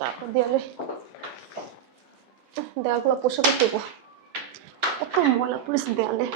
চাকর দেয়ালে দেয়ালগুলো পোষা করতে দেবো। কত ময়লা পড়েছে দেয়ালে।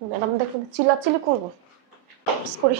ম্যাডাম দেখলে চিল্লাচিল্লি করবো করি।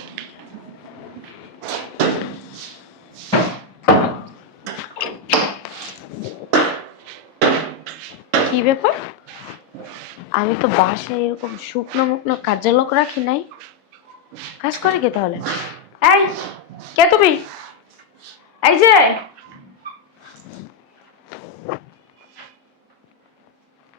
কি ব্যাপার? আমি তো বাসায় এরকম শুকনো মুকনো কাজের লোক রাখি নাই। কাজ করে কে তাহলে? এই কে তুমি? এই যে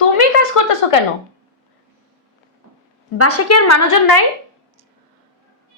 তুমি কাজ করতেছো কেন? বাসায় কি আর মানুষজন নাই?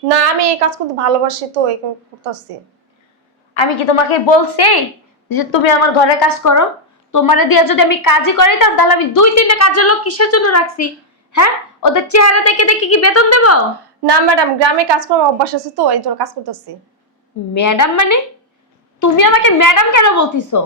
না, আমি এই কাজ করতে ভালোবাসি তো এই করতেছি। আমি কি তোমাকে বলছি যে তুমি আমার ঘরে কাজ করো? তোমারে দিয়ে যদি আমি কাজই করাইতাম তাহলে আমি 2-3টা কাজের লোক কিসের জন্য রাখছি? হ্যাঁ, ওদের চেহারা দেখে দেখে কি বেতন দেবো? না ম্যাডাম, গ্রামে কাজ করার অভ্যাস আছে তো এই জন্য কাজ করতেছি। ম্যাডাম মানে? তুমি আমাকে ম্যাডাম কেন বলতিছো?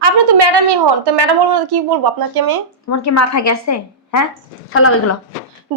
আপনি তো ম্যাডামই হন, তো ম্যাডাম বলবো কি বলবো আপনাকে আমি? তোমার কি মাথা গেছে? হ্যাঁ, চলো এগুলো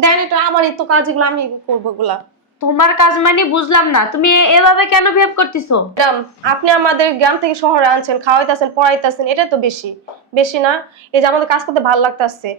দেন, এটা আমারই তো কাজ, এগুলো আমি করবো এগুলা। তোমার কাজ মানে বুঝলাম না, তুমি এভাবে কেন বিহেভ করতেছো? ম্যাডাম, আপনি আমাদের গ্রাম থেকে শহরে আনছেন, খাওয়াইতেছেন, পড়াইতেছেন, এটা তো বেশি বেশি না? এই যে আমাদের কাজ করতে ভালো লাগতেছে।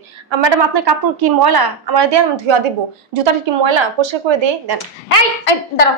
ম্যাডাম, আপনার কাপড় কি ময়লা? আমার দিয়ে আমি ধুয়া দিব। জুতাটা কি ময়লা? পরিষ্কার করে দিই, দেন। এই এই, দাঁড়াও,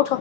ওঠো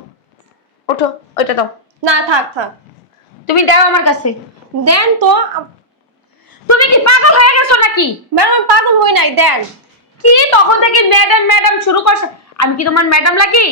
ওঠো, ওইটা দাও। না, থাক থাক, তুমি দাও আমার কাছে। দেন তো। তুমি কি পাগল হয়ে গেছো নাকি? ম্যাডাম, আমি পাগল হই নাই, দেন। কি তখন থেকে ম্যাডাম ম্যাডাম শুরু করছে? আমি কি তোমার ম্যাডাম লাগি?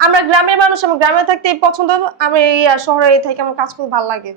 আমরা গ্রামের মানুষ, আমার গ্রামে থাকতে পছন্দ। আমি এই শহরে থেকে আমার কাজ করতে ভালো লাগে।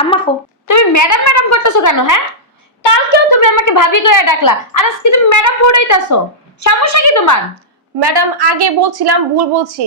আম্মা কো, তুমি ম্যাডাম ম্যাডাম করতেছো কেন? হ্যাঁ, কালকেও তুমি আমাকে ভাবি করে ডাকলা, আর আজকে তুমি ম্যাডাম পড়াইতেছো। সমস্যা কি তোমার? ম্যাডাম, আগে বলছিলাম ভুল বলছি,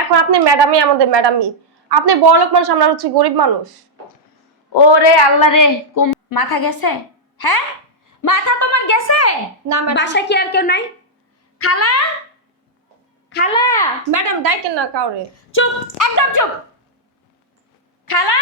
এখন আপনি ম্যাডামই, আমাদের ম্যাডামই। আপনি বড়লোক মানুষ, আমরা হচ্ছে গরিব মানুষ। ওরে আল্লাহ রে, মাথা গেছে? হ্যাঁ, মাথা তোমার গেছে? না ম্যাডাম। বাসায় কি আর কেউ নাই? খালা, খালা। ম্যাডাম, ডাইকেন না কাউরে। চুপ, একদম চুপ। খালা।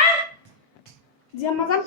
জি আম্মা জান,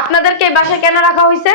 আপনাদেরকে এই বাসায় কেন রাখা হয়েছে?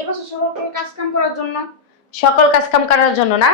এবছর সকল কাজ কাম করার জন্য। সকল কাজ কাম করার জন্য না?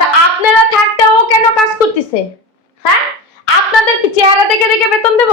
তা আপনারা থাকতে ও কেন কাজ করতেছে? হ্যাঁ, আপনাদের কি চেহারা দেখে দেখে বেতন দেব?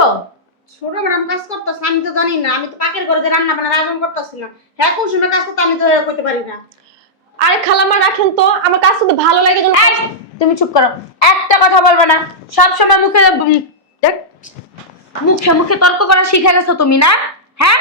ছোট ম্যাডাম কাজ করতেছে, আমি তো জানি না। আমি তো পাকের ঘরে যে রান্না বান্নার আয়োজন করতেছিলাম। হ্যাঁ, কোন সময় কাজ করতে আমি তো করতে পারি না। আরে খালাম্মা, রাখেন তো, আমার কাজ করতে ভালো লাগে জন্য। এই, তুমি চুপ করো, একটা কথা বলবে না। সব সময় মুখে দেখ, মুখে মুখে তর্ক করা শিখে গেছো তুমি না? হ্যাঁ,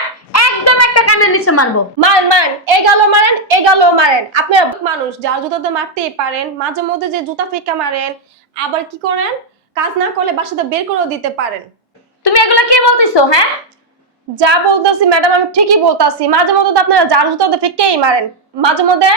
একদম একটা কানের নিচে মারবো। মারেন মারেন, এগালো মারেন, এগালো মারেন। আপনি মানুষ, যার জুতাতে মারতেই পারেন, মাঝে মধ্যে যে জুতা ফেকা মারেন, আবার কি করেন, কাজ না করলে বাসাতে বের করেও দিতে পারেন। তুমি এগুলো কি বলতেছো? হ্যাঁ, যা বলতেছি ম্যাডাম, আমি ঠিকই বলতাছি। মাঝে মধ্যে তো আপনারা যার জুতাতে ফেকেই মারেন, মাঝে মধ্যে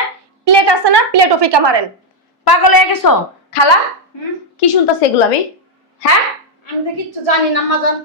প্লেট আছে না, প্লেটও ফেকা মারেন। পাগল হয়ে গেছো? খালা, হুম, কি শুনতেছে এগুলো আমি? হ্যাঁ, আমি তো কিচ্ছু জানি না আম্মা জান।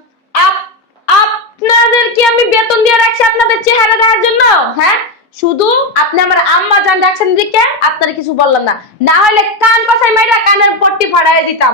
আপনাদের কি আমি বেতন দিয়ে রাখছি আপনাদের চেহারা দেখার জন্য? হ্যাঁ, শুধু আপনি আমার আম্মা জান রাখছেন দিকে আপনারা কিছু বললাম না, না হলে কান পাছাই মাইরা কানের পট্টি ফাড়াই দিতাম।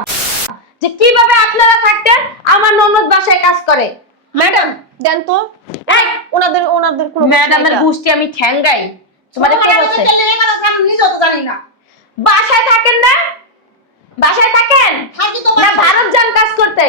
যে কিভাবে আপনারা থাকতেন, আমার ননদ বাসায় কাজ করে। ম্যাডাম, দেন তো। এই, ওনাদের ওনাদের কোনো ম্যাডামের গুষ্টি আমি ঠ্যাঙ্গাই। তোমাদের কে বলছে? আমি নিজেও তো জানি না। বাসায় থাকেন না? বাসায় থাকেন থাকি তো না বাসায়। ভারত যান কাজ করতে?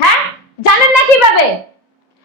হ্যাঁ, জানেন না কিভাবে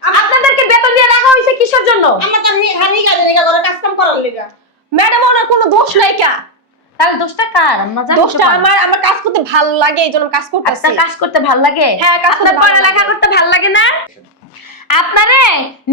আপনাদেরকে বেতন দিয়ে রাখা হয়েছে কিসের জন্য? আমার তো হানি গাজে লেগা ঘরে কাজ কাম করার লেগা। ম্যাডাম, ওনার কোনো দোষ নাই কা। তাহলে দোষটা কার? আম্মা জান, দোষটা আমার, আমার কাজ করতে ভালো লাগে এই জন্য কাজ করতেছি। আপনার কাজ করতে ভালো লাগে? হ্যাঁ, কাজ করতে আপনার ভালো পড়ালেখা লাগে। করতে ভালো লাগে না? আপনারে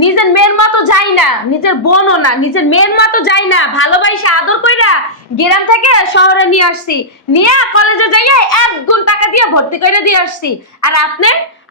নিজের মেয়ের মতো যাই না, নিজের বোনও না, নিজের মেয়ের মতো যাই না, ভালোবাসা আদর কইরা গ্রাম থেকে শহরে নিয়ে আসছি, নিয়ে কলেজে যাইয়া 1 গুণ টাকা দিয়ে ভর্তি করে দিয়ে আসছি। আর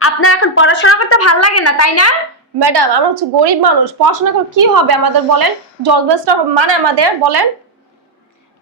আপনার এখন পড়াশোনা করতে ভালো লাগে না, তাই না? ম্যাডাম, আমরা হচ্ছে গরিব মানুষ, পড়াশোনা করে কি হবে আমাদের বলেন? জলবেস্টা মানে আমাদের বলেন?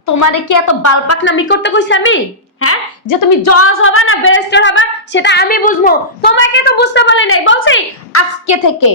তোমারে কি এত বালপাকনামি করতে কইছি আমি? হ্যাঁ, যে তুমি জজ হবা না ব্যারিস্টার হবা সেটা আমি বুঝবো, তোমাকে তো বুঝতে বলে নাই। বলছি আজকে থেকে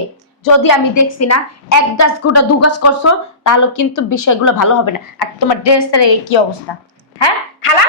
যদি আমি দেখছি না 1 গাছ গোটা 2 গাছ করছো, তাহলে কিন্তু বিষয়গুলো ভালো হবে না। আর তোমার ড্রেসের এই কি অবস্থা? হ্যাঁ খালা,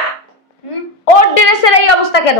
হুম ওর ড্রেসের এই অবস্থা কেন?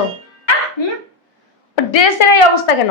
হুম, ওর ড্রেসের এই অবস্থা কেন?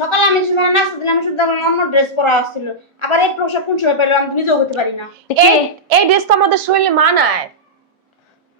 সকালে আমি সময় নাস্তা দিলাম, শুধু আমার অন্য ড্রেস পরা আসছিল। আবার এই পোশাক কোন সময় পেলো আমি তো নিজেও করতে পারি না। এই এই ড্রেস তো আমাদের শরীরে মানায়।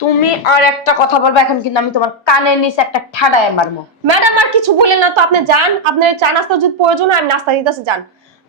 তুমি আর একটা কথা বলবে এখন কিন্তু আমি তোমার কানের নিচে একটা ঠাডায় মারবো। ম্যাডাম আর কিছু বলেন না তো, আপনি যান, আপনার চা নাস্তা যদি প্রয়োজন হয় আমি নাস্তা দিতেছি, যান।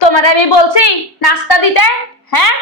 তোমার আমি বলছি নাস্তা দিতে, হ্যাঁ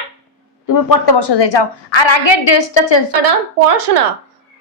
তুমি পড়তে বসে যাও আর আগের ড্রেসটা চেঞ্জ করো। ম্যাডাম পড়াশোনা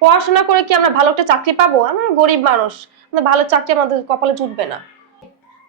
পড়াশোনা করে কি আমরা ভালো একটা চাকরি পাবো? আমরা গরিব মানুষ, আমাদের ভালো চাকরি আমাদের কপালে জুটবে না।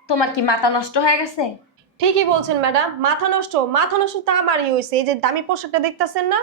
তোমার কি মাথা নষ্ট হয়ে গেছে? ঠিকই বলছেন ম্যাডাম, মাথা নষ্ট তো আমারই হয়েছে। এই যে দামি পোশাকটা দেখতেছেন না,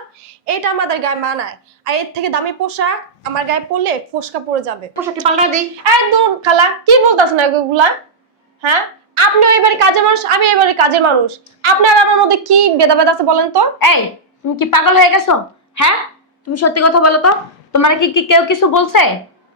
এটা আমাদের গায়ে মানায়, আর এর থেকে দামি পোশাক আমার গায়ে পরলে ফোসকা পড়ে যাবে। পোশাকটি পাল্টাই দেই। একদম খালা কি বলতেছেন এগুলা? হ্যাঁ, আপনি এবারে কাজের মানুষ, আমি এবারে কাজের মানুষ, আপনার আমার মধ্যে কি ভেদাভেদ আছে বলেন তো? এই তুমি কি পাগল হয়ে গেছো? হ্যাঁ তুমি সত্যি কথা বলো তো, তোমার কি কেউ কিছু বলছে?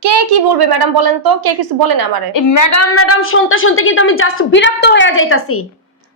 কে কি বলবে ম্যাডাম বলেন তো? কে কিছু বলে না আমারে? এই ম্যাডাম ম্যাডাম শুনতে শুনতে কিন্তু আমি জাস্ট বিরক্ত হয়ে যাইতাছি।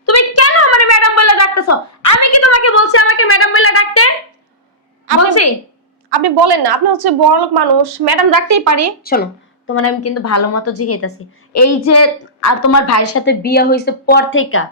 তুমি কেন আমারে ম্যাডাম বলে ডাকতেছো? আমি কি তোমাকে বলছি আমাকে ম্যাডাম বলে ডাকতে? বলছি? আপনি বলেন না, আপনি হচ্ছে বড়লোক মানুষ, ম্যাডাম ডাকতেই পারি। শোনো, তোমার আমি কিন্তু ভালো মতো জিজ্ঞাসাইতাছি। এই যে আর তোমার ভাইয়ের সাথে বিয়ে হয়েছে পর থেকে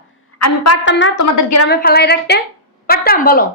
আমি পারতাম না তোমাদের গ্রামে ফেলাই রাখতে? পারতাম বলো?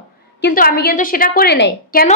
কিন্তু আমি কিন্তু সেটা করে নাই। কেন?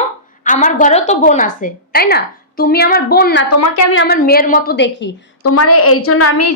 আমার ঘরেও তো বোন আছে, তাই না? তুমি আমার বোন না, তোমাকে আমি আমার মেয়ের মতো দেখি। তোমারে এই জন্য আমি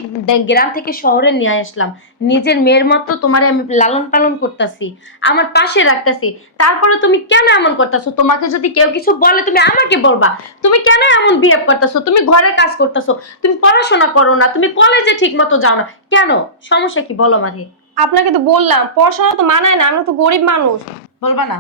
গ্রাম থেকে শহরে নিয়ে আসলাম, নিজের মেয়ের মতো তোমারে আমি লালন পালন করতেছি, আমার পাশে রাখতেছি। তারপরে তুমি কেন এমন করতেছো? তোমাকে যদি কেউ কিছু বলে তুমি আমাকে বলবা। তুমি কেন এমন বিহেভ করতেছো? তুমি ঘরের কাজ করতেছো, তুমি পড়াশোনা করো না, তুমি কলেজে ঠিক মতো যাও না কেন? সমস্যা কি বলো মাঝে? আপনাকে তো বললাম পড়াশোনা তো মানায় না, আমরা তো গরিব মানুষ। বলবা না?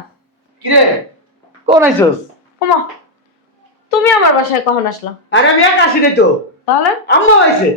কিরে কোন আইছস? ওমা, তুমি আমার বাসায় কখন আসলা? আরে আমি একা আসি নাই তো, তাহলে আম্মা আইছে।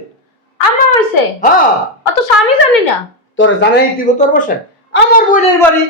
আমরা হইছে হ্যাঁ, অত স্বামী জানি না। তোর জানাই দিব তোর বাসায় আমার বোনের বাড়ি।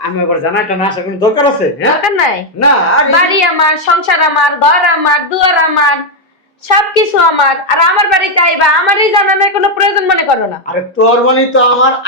আমি আবার জানাইটা না আসার কোনো দরকার আছে? হ্যাঁ দরকার নাই। না, আর বাড়ি আমার, সংসার আমার, ঘর আমার, দুয়ার আমার, সবকিছু আমার। আর আমার বাড়িতে আইবা, আমারই জানানোর কোনো প্রয়োজন মনে করো না। আরে তোর মানে তো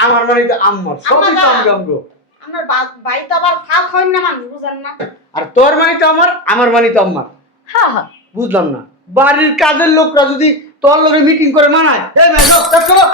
আমার মানে তো আম্মার, সবই তো আমগো। আপনার ভাই তো আবার খাও খাওয়ান না মানুষ, বুঝেন না? আর তোর মানে তো আমার মানে তো আম্মার। হ্যাঁ হ্যাঁ, বুঝলাম না, বাড়ির কাজের লোকরা যদি তোর লগে মিটিং করে মানায়, এই ম্যাম লোক কাজ করো।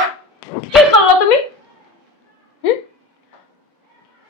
কি করলো তুমি?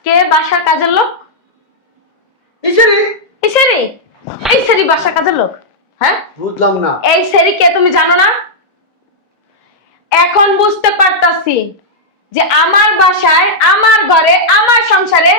কে বাসার কাজের লোক? ইসেরি এই সেরি? এই সেরি বাসার কাজের লোক? হ্যাঁ, বুঝলাম না। এই সেরি কে তুমি জানো না? এখন বুঝতে পারতাছি যে আমার বাসায়, আমার ঘরে, আমার সংসারে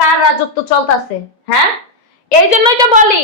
কার রাজত্ব চলতেছে। হ্যাঁ, এই জন্যই তো বলি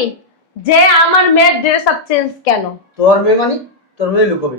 যে আমার মেয়ের ড্রেস আপ চেঞ্জ কেন। তোর মেয়ে মানে তোর মেয়ে লুকোবে।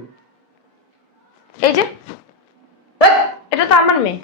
এই যে এটা তো আমার মেয়ে।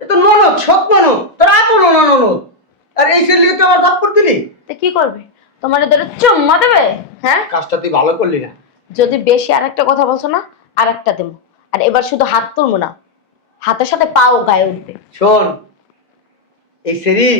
এ তো ননদ, সৎ ননদ, তোর আপন ননদ। আর এই ছেলে তো আমার থাপ্পড় দিলি, তা কি করবে? তোমার ধরে চুম্মা দেবে? হ্যাঁ, কাজটা তুই ভালো করলি না। যদি বেশি আরেকটা কথা বলছো না আরেকটা দেবো। আর এবার শুধু হাত তুলবো না, হাতের সাথে পাও গায়ে উঠবে। শোন, এই সেরি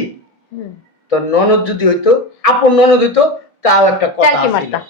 হুম, তোর ননদ যদি হইতো, আপন ননদ হইতো, তাও একটা কথা টাঙ্কি ছিল। মারতা।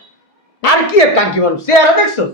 আর কি এক টাঙ্কি মানুষ, চেহারা দেখছো?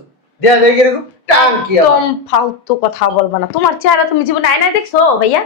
দেয়া যায় এরকম টাঙ্কি। একদম ফালতু কথা বলবা না। তোমার চেহারা তুমি জীবনে আয়নায় দেখছো ভাইয়া?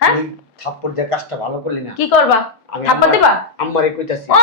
হ্যাঁ, তুই থাপ্পড় দিয়ে কাজটা ভালো করলি না। কি করবা? আমি থাপ্পড় দিবা? আম্মারে কইতাছি। ও,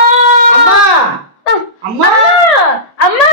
আম্মা, আম্মা, আম্মা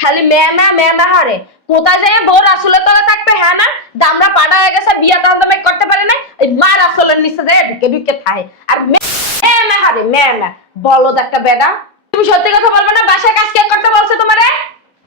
খালি মেমা মেমা হারে। কোথায় যায় বউর আসলে তলা থাকবে? হ্যাঁ না, দামরা পাড়া হয়ে গেছে, বিয়া তো আমি করতে পারে না, এই মার আসলের নিচে যায় ঢুকে ঢুকে থাকে। আর মেমা হারে মেমা বলদ একটা বেডা। তুমি সত্যি কথা বলবে না? বাসায় কাজ কে করতে বলছে তোমারে?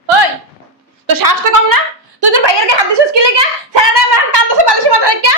ওই তো সাহসটা কম না? তুই তোর ভাইয়ের গায়ে হাত দিছিস কি লেগে? ছেলেটা আমার কাঁদতেছে বালিশে মাথা রেখে।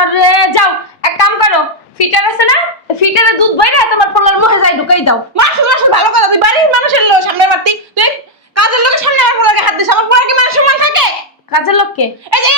আরে যাও, এক কাম করো, ফিটার আছে না, ফিটারে দুধ বাইরে তোমার পোলার মুখে যাই ঢুকাই দাও। মানুষ ভালো কথা, তুই বাড়ির মানুষের লোক সামনে বাড়তি, তুই কাজের লোকের সামনে আমার পোলার গায়ে হাত দিস। আমার পোলার কি মানুষ সম্মান থাকে? কাজের লোককে এই যে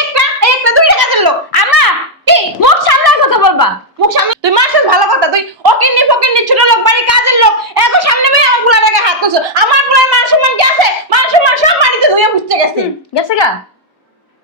একটা দুইটা কাজের লোক। আমা কি মুখ সামনে কথা বলবা? মুখ সামনে তুই মানুষের ভালো কথা, তুই ওকিন্নি ফকিন্নি ছোট লোক বাড়ির কাজের লোক এখন সামনে বেয়ে আমার পোলার গায়ে হাত দিস। আমার পোলার মান সম্মান কি আছে? মান সম্মান সব বাড়িতে ধুয়ে বুঝতে গেছি। গেছে গা?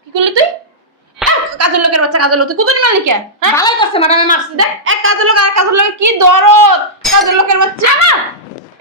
কি করলি তুই? কাজের লোকের বাচ্চা, কাজের লোক তুই কুতুনি মারলি কে? হ্যাঁ ভালোই করছে ম্যাডাম, মারছি। দেখ, এক কাজের লোক আর কাজের লোকের কি দরদ। কাজের লোকের বাচ্চা আমা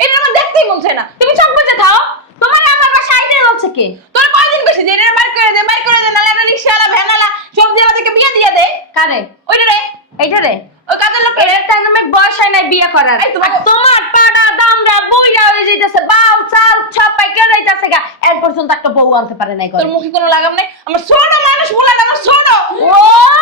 এটা আমার দেখতেই বলছে না, তুমি চোখ বুজে থাও। তোমার আমার বাসায় আইতে বলছে কে? তোর কয়দিন কইছি যে এটা বাইক করে দে, বাইক করে দে, নালে একটা রিকশাওয়ালা ভ্যানওয়ালা সবজি আমাদেরকে বিয়ে দিয়ে দে। কারে? ওইটা রে, এইটা রে? ওই কাজের লোক এর টাইমে বয়স হয় নাই বিয়ে করার। এই তোমার- আর তোমার পাড়া দামরা বুইরা হয়ে যাইতেছে, বাল চাল সব পাইকে যাইতেছে গা। এর পর্যন্ত একটা বউ আনতে পারে নাই ঘরে। তোর মুখে কোনো লাগাম নাই। আমার ছোট মানুষ বলে না, আমার ছোট ও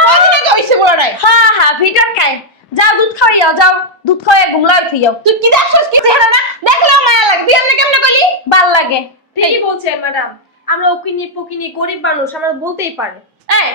কয়দিন আগে হইছে বলে নাই। হ্যাঁ হ্যাঁ, ফিটার খায় যাও দুধ খাওয়াইও, যাও দুধ খাওয়াই ঘুমলাও থইও। তুই কি দেখছস কি চেহারা না দেখলেও মায়া লাগে তুই এমনি কেমনে কইলি ভাল লাগে। ঠিকই বলছে ম্যাডাম, আমরা ওকিনি পকিনি গরিব মানুষ, আমরা বলতেই পারে। এই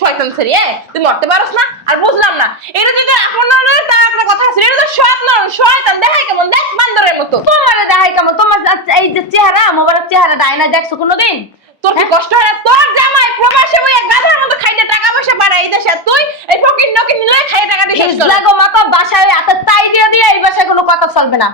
শয়তান ছেড়ে তুই মরতে পারছ না আর বুঝলাম না এটা যদি আপন না নয় তার আপনার কথা আছে এটা তো শয়তান শয়তান দেখাই কেমন দেখ বান্দরের মতো তোমারে দেখাই কেমন, তোমার এই যে চেহারা, মোবারক চেহারা ডাইনা দেখছো কোনোদিন? তোর কি কষ্ট হয় না তোর জামাই প্রবাসে বইয়া গাধার মতো খাইতে টাকা পয়সা বাড়াই এই দেশে তুই এই ফকির নকির নিলে খাইয়ে টাকা দিয়ে শেষ কর লাগো মাথা বাসায় হাতে তাই দিয়ে দিয়ে এই বাসায় কোনো কথা চলবে না।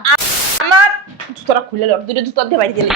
আমার জুতোটা খুলে লব দুটো জুতো দিয়ে বাইরে দিলি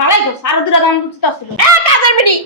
ভালোই করছ আর দুটা দাম বুঝতে আসছিল এ কাজের বিড়ি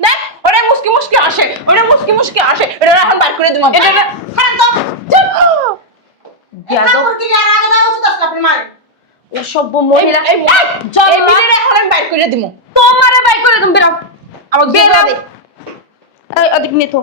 দেখ ওরে মুস্কি মুস্কি আসে ওরে মুস্কি মুস্কি আসে এটা এখন বার করে দিমু এটা খারাপ তো বেয়াদব কাপড় কি আর আগে দাও বুঝতে আসছিল আপনি মারেন অসভ্য মহিলা। এই বিড়িটা এখন আমি বার করে দিমু তোমারে বাই করে তুমি বেরাও, আমার বেরা দে এই ওদিক নিয়ে তো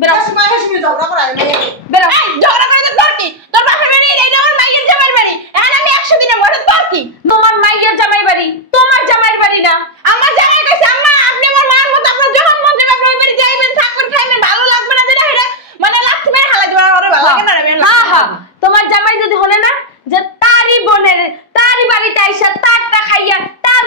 বেরাও, বেশ মাঝে শুনে ঝগড়া করা হয় মেয়ে বেরাও। এই ঝগড়া করে তো তোর কি তোর বাপের বাড়ি এইটা আমার মাইয়ের জামাইয়ের বাড়ি এখন আমি 100 দিনে মরে তোর কি তোমার মাইয়ের জামাই বাড়ি, তোমার জামাইয়ের বাড়ি না। আমার জামাই কইছে আম্মা আপনি আমার মার মতো আপনার যখন মন চাইবে আপনি ওই বাড়ি যাইবেন থাকবেন খাইবেন ভালো লাগবে না যেটা এটা মানে লাথি মেরে হালাই দিবেন ওরে ভালো লাগে না রে হ্যাঁ হ্যাঁ, তোমার জামাই যদি হলে না যে তারই বোনের তারই বাড়িতে আইসা তারটা খাইয়া তার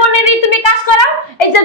বোনেরই তুমি কাজ করাও, এই যে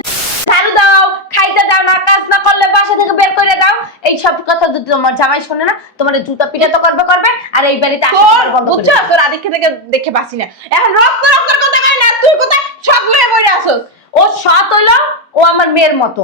ঝাড়ু দাও, খাইতে দাও না, কাজ না করলে বাসা থেকে বের করে দাও, এই সব কথা যদি তোমার জামাই শোনে না তোমার জুতা পিটা তো করবে আর এই বাড়িতে আসা তোর তোমার বন্ধ করে বুঝছো তোর আদিকে থেকে দেখে বাসি না এখন রক্ত রক্তের কথা কই না তুই কোথা সব লয়ে বইরা আছস ও সৎ হইলো, ও আমার মেয়ের মতো।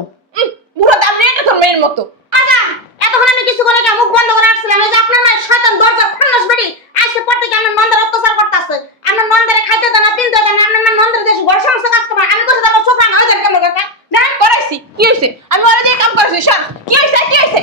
পুরো দাম নিয়ে তোর মেয়ের মতো আচ্ছা এতক্ষণ আমি কিছু করে কি মুখ বন্ধ করে রাখছিলাম এই যে আপনার মায়ের শয়তান দরজার খন্নাস বেড়ি আজকে পর থেকে আমার নন্দের অত্যাচার করতেছে আমার নন্দের খাইতে দেন না পিনতে দেন না আপনার মা নন্দের দেশে ঘর সংসার কাজ করে আমি কোথায় আমার ছোকরা হয়ে যাবে কেমন কথা জান করাইছি কি হইছে আমি ওরে দিয়ে কাম করাইছি শোন কি হইছে কি হইছে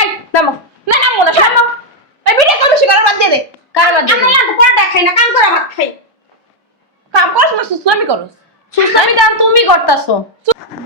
এই নামো, না না মনে শোন এই ভিডিও কল বেশি করে বাদ দিয়ে দে কার বাদ আমরা না পরোটা খাই না কাম করে ভাত খাই কাম করছ না সুস্লামি করস সুস্থামি কাম তুমি করতাছো।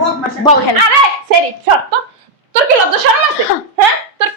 বদমাশ বল হেন আরে সেরি শর্ত তোর কি লজ্জা শরম আছে হ্যাঁ তোর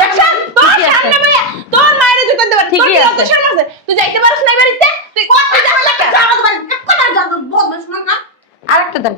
দেখছান তোর ঠিকই আছে। সামনে ভাইয়া তোর মায়ের জুতো দেবার তোর ঠিকই কি লজ্জা আছে। শরম আছে তুই যাইতে পারছ না এই বাড়িতে তুই কত যাস না কেন? আমাদের বাড়ি এক কথা জানো বদমাশ না আরেকটা দেন।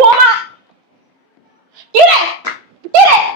ও মা কি রে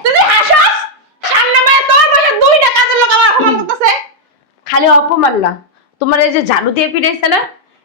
তুই হাসস সামনে ভাইয়া তোর বসে দুইটা কাজের লোক আমার অপমান করতেছে খালি অপমান না, তোমার এই যে ঝাড়ু দিয়ে পিটাইছে না,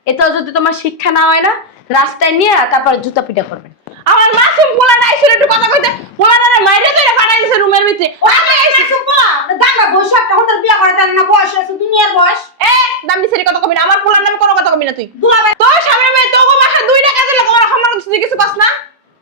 এটাও যদি তোমার শিক্ষা না হয় না রাস্তায় নিয়ে তারপর জুতা পিটা করবেন। আমার মাসুম পোলা নাইছিল একটু কথা কইতে পোলাটারে মাইরে কইরা পাঠাই দিছে রুমের ভিতরে আমি এসে সুপলা দাদা বৈশাখ তখন তোর বিয়ে করে দেন না বয়স আছে দুনিয়ার বয়স এ দাম দিছে কথা কবি না আমার পোলার নামে কোনো কথা কবি না তুই দুলাভাই তোর সামনে মেয়ে তোকে বাসা দুইটা কাজের লোক আমার অপমান করতেছে তুই কিছু কস না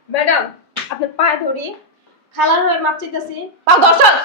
ম্যাডাম আপনার পায়ে ধরি, খালার হয়ে মাপ চাইতেছি। পাও দর্শক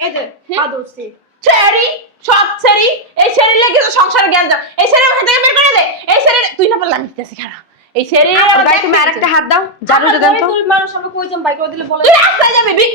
এই যে পা ধরছি। ছেড়ি সব ছেড়ি এই ছেড়ি লেগে তো সংসারে জ্ঞান দাও এই ছেড়ি ওখান থেকে বের করে দে এই ছেড়ি তুই না পারলাম দিতেছি খারাপ এই ছেড়ি আর গায়ে তুমি আরেকটা হাত দাও, ঝাড়ু আপনার দেন তো। গরিব মানুষ আমরা কইজন বাই করে দিলে বলে তুই রাস্তায় যাবি বি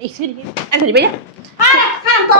এই ছেড়ি এই ভাইয়া আরে খারাপ তো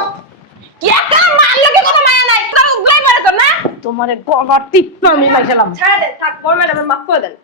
কি একটা মার লোকে কোনো মায়া নাই তোর উগলাই মারে তো না তোমারে গলা টিপে আমি লাগালাম। ছাড়া দেন, থাক বড় ম্যাডামের মাফ করে দেন।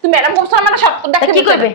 তুই ম্যাডাম কোন মানে সব তো তা দেখতে কি কইবে,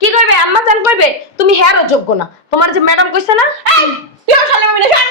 কি কইবে? আম্মা জান কইবে তুমি হেয়ারও যোগ্য না, তোমার যে ম্যাডাম কইছে না এই তুই আমার সামনে মিলে শোন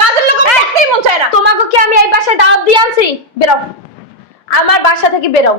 কাজের লোক আমি দেখতেই মন চায় না তোমাকে কি আমি এই বাসায় দাওয়াত দিয়ে আনছি? বেরাও আমার বাসা থেকে, বেরাও।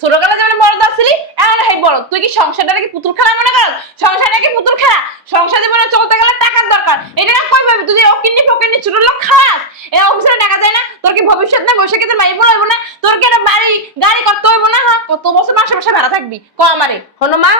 ছোটবেলা যেমন বড় দাসলি এখন হেই বড় তুই কি সংসারটা কি পুতুল খেলা মনে কর সংসারটা কি পুতুল খেলা সংসার জীবনে চলতে গেলে টাকার দরকার এটা না কই ভাবি তুই যে ওকিন্নি ফকিন্নি ছোট লোক খাস এই অফিসে টাকা যায় না তোর কি ভবিষ্যৎ না বসে কি তোর মাই বলবো না তোর কি একটা বাড়ি গাড়ি করতে হইব না হ্যাঁ কত বছর মাসে মাসে ভাড়া থাকবি ক আমারে হনো মা,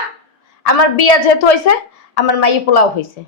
আমার বিয়া যেহেতু হয়েছে আমার মাইয়া পোলাও হয়েছে,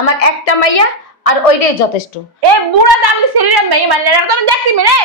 আমার একটা মাইয়া আর ওইটাই যথেষ্ট। এই বুড়া দামলি শরীরে মাই মানে এটা তো আমি দেখছি মেরে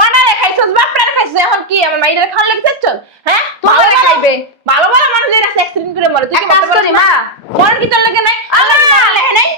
মানারে খাইছস বাপরে খাইছস এখন কি আমার মাইরে খাওয়ার লাগছে চল হ্যাঁ তোমারে খাইবে। ভালো ভালো মানুষ এরা অ্যাক্সিডেন্ট করে মরে তুই এক কাজ করি মা, মরণ কি তোর লাগে নাই আল্লাহ কি মরণ লাগে নাই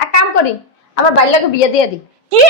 এক কাম করি আমার বাইলাকে বিয়ে দিয়ে দিই। কি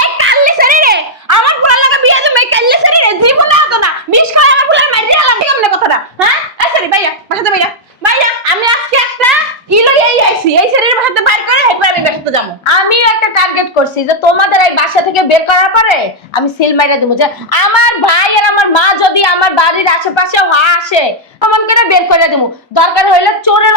এই কাল্লি শরীরে আমার পোলার লাগা বিয়ে দিবে এই কাল্লি শরীরে জীবন না হতো না বিষ খায় আমার পোলার মাইরে আলাম কেমনে কথাটা হ্যাঁ এই সরি ভাইয়া বাসাতে ভাইয়া ভাইয়া আমি আজকে একটা কি লই আইছি এই শরীরের বাসাতে বাইর করে একবার আমি বাসাতে যাবো আমি একটা টার্গেট করছি যে তোমাদের এই বাসা থেকে বের করার পরে আমি সিল মাইরা দেবো যে আমার ভাই আর আমার মা যদি আমার বাড়ির আশেপাশে আসে কমন করে বের করে দেবো, দরকার হইলে চোরের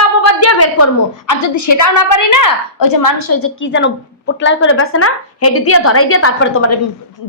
অপবাদ দিয়ে বের করবো। আর যদি সেটাও না পারি না ওই যে মানুষ ওই যে কি যেন পোটলাই করে বেছে না হেডে দিয়ে ধরাই দিয়ে তারপরে তোমার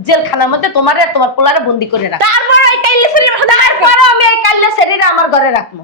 জেলখানার মধ্যে তোমার আর তোমার পোলারে বন্দি করে রাখ, তারপর এই কাল্লি শরীরের বাসাতে বাইর করে তারপরে আমি এই কাল্লা শরীরে আমার ঘরে রাখবো।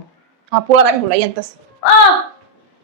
আমার পোলার আমি ভুলাই আনতেছি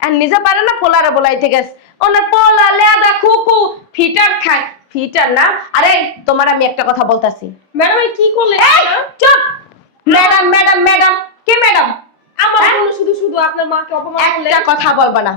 আর নিজে পারে না পোলারে বলাইতে গেছে ওনার পোলা লেদা কুকু ফিটার খায় ফিটার না। আরে তোমার আমি একটা কথা বলতাছি। ম্যাডাম কি করলেন? এই চুপ। ম্যাডাম ম্যাডাম ম্যাডাম কে ম্যাডাম? আমার হ্যাঁ? জন্য শুধু শুধু আপনার মাকে অপমান করলেন। একটা কথা বলবা না।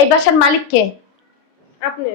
এই বাসার মালিক কে? আপনি।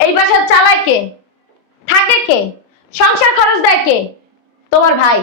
এই বাসার চালায় কে? থাকে কে? সংসার খরচ দেয় কে? তোমার ভাই।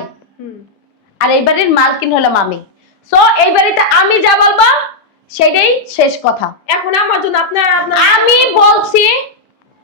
আর এই বাড়ির মালকিন হলো মামি। সো এই বাড়িতে আমি যা বলবো সেটাই শেষ কথা। এখন আমার জন্য আপনার আমি বলছি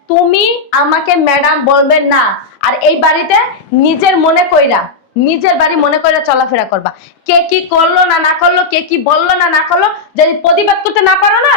তুমি আমাকে ম্যাডাম বলবেন না। আর এই বাড়িতে নিজের মনে কইরা নিজের বাড়ি মনে কইরা চলাফেরা করবা। কে কি করলো না না করলো, কে কি বললো না না করলো, যদি প্রতিবাদ করতে না পারো না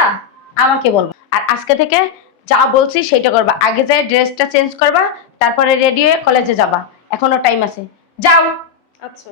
আমাকে বলবা। আর আজকে থেকে যা বলছি সেটা করবা। আগে যাই ড্রেসটা চেঞ্জ করবা, তারপরে রেডি হয়ে কলেজে যাবা। এখনো টাইম আছে, যাও। আচ্ছা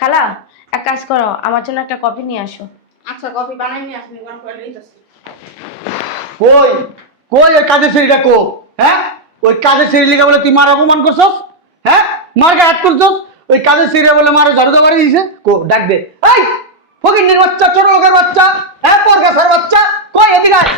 খালা এক কাজ করো, আমার জন্য একটা কফি নিয়ে আসো। আচ্ছা কফি বানাই নিয়ে আসনি, গরম করে লইতেছি। কই কই ওই কাজের সিঁড়িটা কো? হ্যাঁ, ওই কাজের সিঁড়ি লিখা বলে তুই মার অপমান করছস? হ্যাঁ, মারকে হাত তুলছস? ওই কাজের সিঁড়িটা বলে মারে ঝাড়ু দেওয়া দিয়েছে? কো ডাক দে। এই ফকিন্নির বাচ্চা, ছোট লোকের বাচ্চা, হ্যাঁ পরগাছার বাচ্চা, কই এদিকে আয়।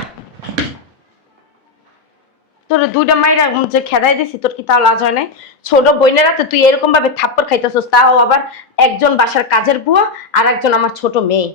তোর দুইটা মাইরা যে খেদাই দিছি, তোর কি তাও লাজ হয় নাই? ছোট বোনেরা তো তুই এরকম ভাবে থাপ্পড় খাইতেছস, তাও আবার একজন বাসার কাজের বুয়া আর একজন আমার ছোট মেয়ে,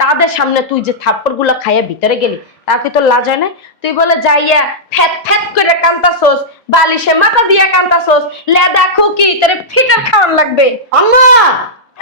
তাদের সামনে তুই যে থাপ্পড় গুলো খাইয়া ভিতরে গেলি, তা কি তোর লাজ হয় নাই? তুই বলে যাইয়া ফ্যাট ফ্যাট করে কান্তাছস, বালিশে মাথা দিয়া কান্তাছস, লেদা খুকি তোর ফিটার খাওয়ান লাগবে। আম্মা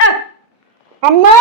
আহ, আম্মা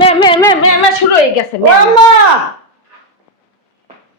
মে মে মে মে মে শুরু হয়ে গেছে। ও আম্মা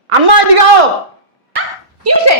আম্মা এদিকে আও। কি হইছে?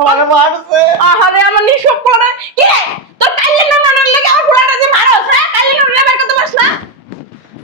আমাকে মারছে। আহারে আমার নিঃসব করে কি রে? তোর কাইলে না মানার লাগে আমার পুরাটা যে মারছ, হ্যাঁ? কাইলে না বের করতে পারছ না?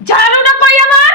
ঝাড়ুটা কই আমার?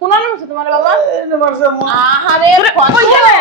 কোন আনছে তোমার বাবা? এই মারছে আম্মা। আহারে কই যাবে?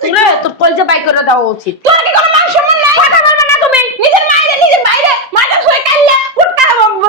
তুই তোর কলজা বাই করে দেওয়া উচিত। তোর কি কোনো মান সম্মান নাই? কথা বলবে না তুমি। নিজের মাইরে নিজের বাইরে মাথা ছুঁয়ে কাইলা ফুটকা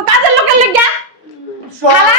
কাজের লোকের লাগা। খালা?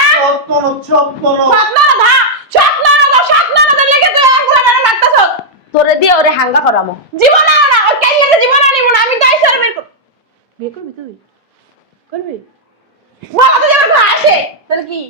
স্বপ্নদের লেগে তুই আমার পুরা বেড়া মারতাছ। তোরে দিয়ে ওরে হাঙ্গা করামো। জীবন আও না, ওই কাইলে জীবন আনিব না, আমি তাই সর বের কর। বিয়ে করবি তুই? করবি? বাবা তো যেমন আসে, তাহলে কি?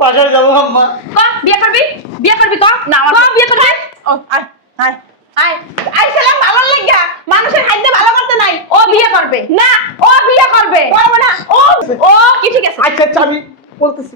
বাসায় যাবো আম্মা। ক বিয়ে করবি? বিয়ে করবি ক? না আমার বিয়ে করবি? ও আয় আয় আয় আইছিলাম ভালো লাগা, মানুষের খাইতে ভালো করতে নাই। ও বিয়ে করবে। না ও বিয়ে করবে। করবো না। ও ও কি ঠিক আছে? আচ্ছা আচ্ছা আমি বলতেছি।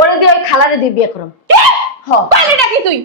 ওরে দিয়ে ওই খালারে দিয়ে বিয়ে করম। কি? হ। কইলি নাকি তুই?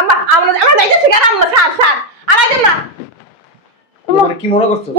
আমরা যাইতেছি কেন? আমরা স্যার আর আইতেন না। তোমার কি মনে করছো?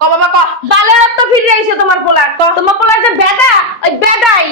ক বাবা ক। বালের তো ফিরে আইছে তোমার পোলা। তোমার পোলার যে বেটা, ওই বেটাই।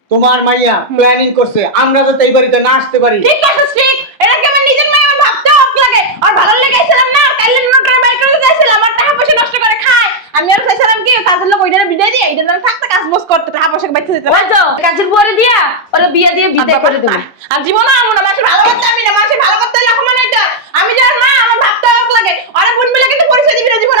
তোমার মাইয়া প্ল্যানিং করছে আমরা যাতে এই বাড়িতে না আসতে পারি। ঠিক করছিস ঠিক। এটা কি আমার নিজের মেয়ে, আমার ভাবতে হক লাগে। আর ভালো লেগেছিলাম না, কাইলে নোটরে বাইর করে যাইছিলাম, আমার টাকা পয়সা নষ্ট করে খায়। আমি আর চাইছিলাম কি কাজের লোক ওইটা বিদায় দিয়ে এইটা থাকতে কাজ বস করতে, টাকা পয়সা বাইতে দিতে। ওই তো কাজের বুয়ারে দিয়া ওরে বিয়ে দিয়ে বিদায় করে দেব। আর জীবনে আমু না, মানুষ ভালো করতে আমি না, মানুষ ভালো করতে লক্ষ্য মানে এটা। আমি যার মা, আমার ভাবতে হক লাগে। আরে বোন মিলে কিন্তু পরিচয় দিবি না জীবন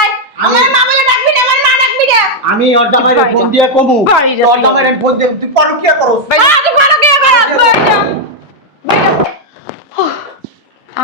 আয়। আমার মা বলে ডাকবি না, আমার মা ডাকবি না। আমি ওর জামাইরে ফোন দিয়া কমু। বাইরে ওর জামাইরে ফোন দিয়ে তুই পারো কি করছ? তুই ভালো কি করাস?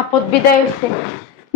আপদ বিদায় হইছে।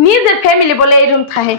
নিজের ফ্যামিলি বলে এই রুম থাকে।